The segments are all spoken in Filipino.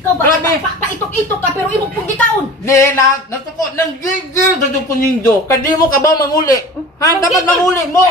Ikaw ba? Grabe. Paitok-itok ka pero imong pong gikaon. Di na, natuko, nang gigil sa po ninyo. Kadi mo ka ba manguli? Ha? Dapat manguli mo.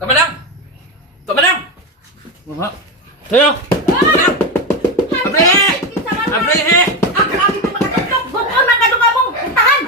Kamadang! Kamadang! Mama? Sa'yo! Kamadang! Abrihe! Abrihe! Ah, grabe mo makatutok. Bukon man kadto ka mong puntahan.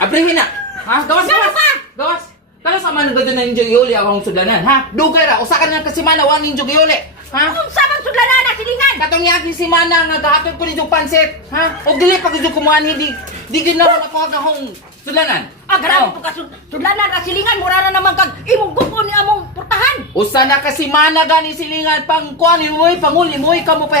Abrihe na! Ha? Gawas! Sino Gawas! ka? Gawas! Kano sa man gado na ninyo iuli akong sudlanan, ha? Dugay ra, usa ka na kasi manawa ninyo iuli. Ha? Unsa man sudlanan na silingan? Katong yakin si Mana nga gahatod ko ninyo pansit, ha? O dili pa gud kumuan di gid na ako agahong sudlanan. Ah, grabe po ka sudlanan na silingan. Mura na naman kag imong gupon ni among portahan. Usa na kasi Mana gani silingan pang kuanin mo panguli mo kamo pay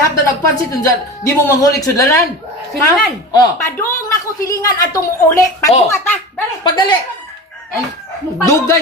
hapda nagpansit unsa di mo mangulik sudlanan. Silingan. Oh. Padung nako silingan atong uli. Pagbuhat ta. Dali. Pagdali.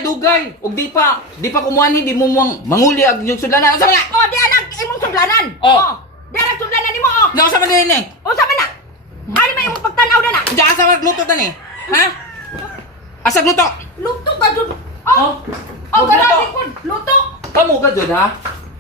Dugay. Og di pa kumuan di mo manguli ag inyong sudlanan. Unsa man na? Oh, di anak imong sudlanan. Oh. Di anak sudlanan nimo oh. Unsa man din ni? Unsa man na? Ano may imong pagtanaw na na? Diya asa magluto tani? Ha? Asa luto? Luto ka jud. Oh. Oh. Oh, Luto. grabe kun. Luto. Kamu ka jud ha?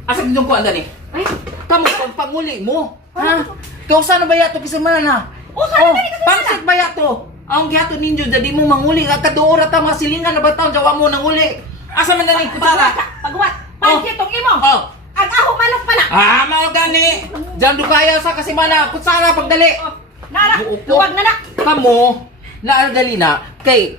Asa inyong kuan dani? Ay. Kamu pagmuli mo. Ha? Kausa na ba yato kisamanan ha? Usa na gani kasi Pangsit ba yato? Ang gihato ninyo jadi mo manguli nga kaduora ta mga silingan na bataw jawa mo nanguli. Asa man dani kutsara? Pagwat. Pansit tong imo. Oh. Ang aho manok pa na. Ah, mao gani. Diyan dugaya sa kasi mana kutsara pagdali. Oh. Nara. Buok. Luwag na na. Kamo naadali na kay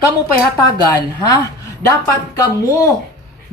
kamo pay hatagan ha? Dapat kamo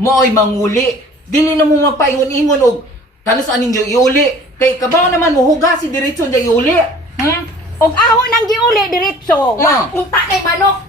mo'y manguli. Dili na mo mapaingon-ingon og kanos aning iuli. Kay kabaw naman mo hugasi diretso diya iuli. Og aho nang giuli diretso. Wa unta kay manok.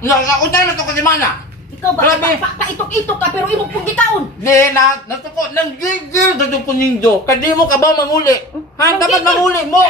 Nakakutay na to kasi mana. Ikaw ba? Grabe. Paitok-itok ka pero imong pong gikaon. Di na, natuko, nang gigil sa po ninyo. Kadi mo ka ba manguli? Ha? Nang Dapat gigil? manguli mo.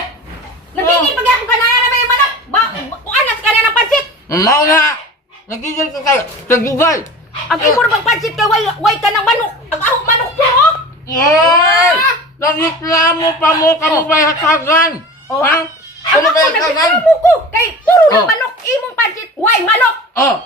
Nagigil pag ako kanaya na may manok. Ba, kung anas ka na ng pansit. Mao nga. Nagigil ka kayo. Tagugay. Ang imo bang pansit kay way ka ng manok. Ang aho manok po oh. Ay! Nagreklamo pa mo kamo ba'y hatagan? Oh. Ha? Ang Kamo ako ba'y hatagan? nagreklamo ko kay puro ng Oh. manok imong pansit. Way manok. Oh.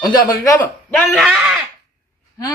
Unsa magreklamo? Dala! Ha?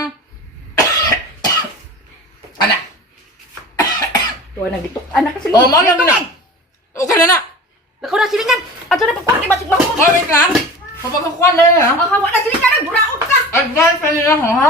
Anak. Tuwa nang gituk. Anak kasi. Oh, mo na na. Okay na na. Nako na silingan. Ato na pagkuhan kay basig mahumog. Oh, wait lang. Kapag-kukuhan na yun, ha? Ang hawa na silingan ang buraot ka. Advance pa nila, ha?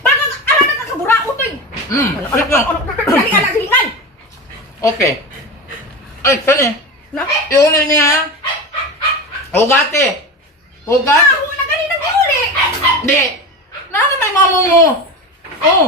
Bakit ala na ka buraot eh. Wait lang. Dali ka na silingan. Okay. Ay, sali. Na. Iuli niya, ha? Hugate. Hugat? Aho na gani nang giuli. Hindi. Nana may mamo mo. Oh.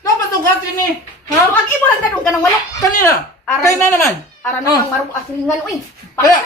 Dapat hugatin ni. Ha? Wag imo lang dadong ka ng manok. Kanina. Aray. Kayo na naman. Ara na ang marong asilingan uy. Kaya.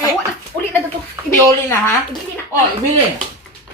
Awa na. Uli na dito. Iuli na, ha? Ibili na. Oh, ibili.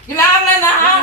Kinahanglan na, ha?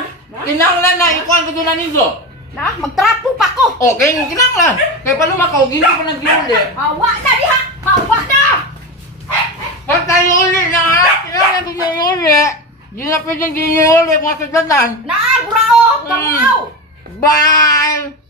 Kinahanglan na. Ikuan ko doon na nito. Na, magtrapo pa ko. Oh, kaya kinahanglan. Kaya pa lumakaw, hindi ko nag-iuli. Hawa na diha. Hawa na. Pag tayo uli na, ha? Kinahanglan ko yung uli. Hindi na pwedeng di niyo uli kung masadatan. Na, buraot. Kamuaw. Bye!